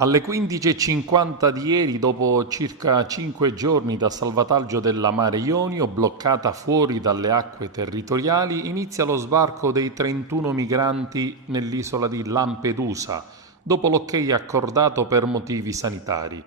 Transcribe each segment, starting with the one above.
Alle 15:50 di ieri, dopo circa 5 giorni da salvataggio della Mare Ionio, bloccata fuori dalle acque territoriali, inizia lo sbarco dei 31 migranti nell'isola di Lampedusa, dopo l'ok accordato per motivi sanitari.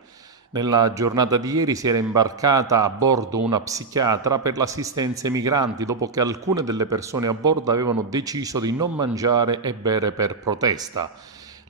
Nella giornata di ieri si era imbarcata a bordo una psichiatra per l'assistenza ai migranti, dopo che alcune delle persone a bordo avevano deciso di non mangiare e bere per protesta.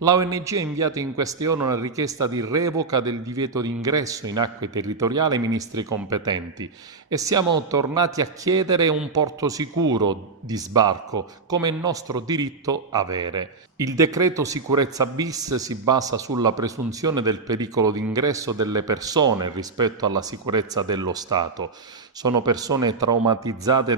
La ONG ha inviato in queste ore una richiesta di revoca del divieto d'ingresso in acque territoriali ai ministri competenti e siamo tornati a chiedere un porto sicuro di sbarco, come è nostro diritto avere. Il decreto sicurezza bis si basa sulla presunzione del pericolo d'ingresso delle persone rispetto alla sicurezza dello Stato. Sono persone traumatizzate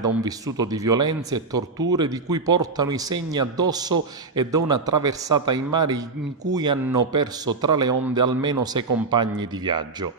da un vissuto di violenze e torture di cui portano i segni addosso e da una traversata in mare in cui hanno perso tra le onde almeno 6 compagni di viaggio.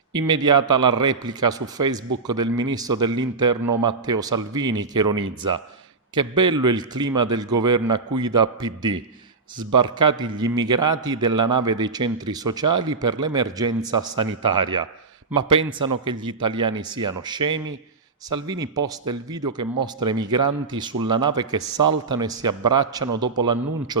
Immediata la replica su Facebook del ministro dell'Interno Matteo Salvini, che ironizza: «Che bello è il clima del governo a guida PD. Sbarcati gli immigrati della nave dei centri sociali per l'emergenza sanitaria. Ma pensano che gli italiani siano scemi?» Salvini posta il video che mostra i migranti sulla nave che saltano e si abbracciano dopo l'annuncio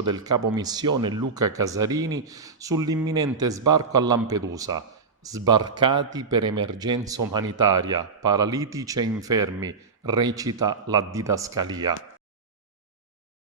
del capo missione Luca Casarini sull'imminente sbarco a Lampedusa. Sbarcati per emergenza umanitaria, paralitici e infermi, recita la didascalia.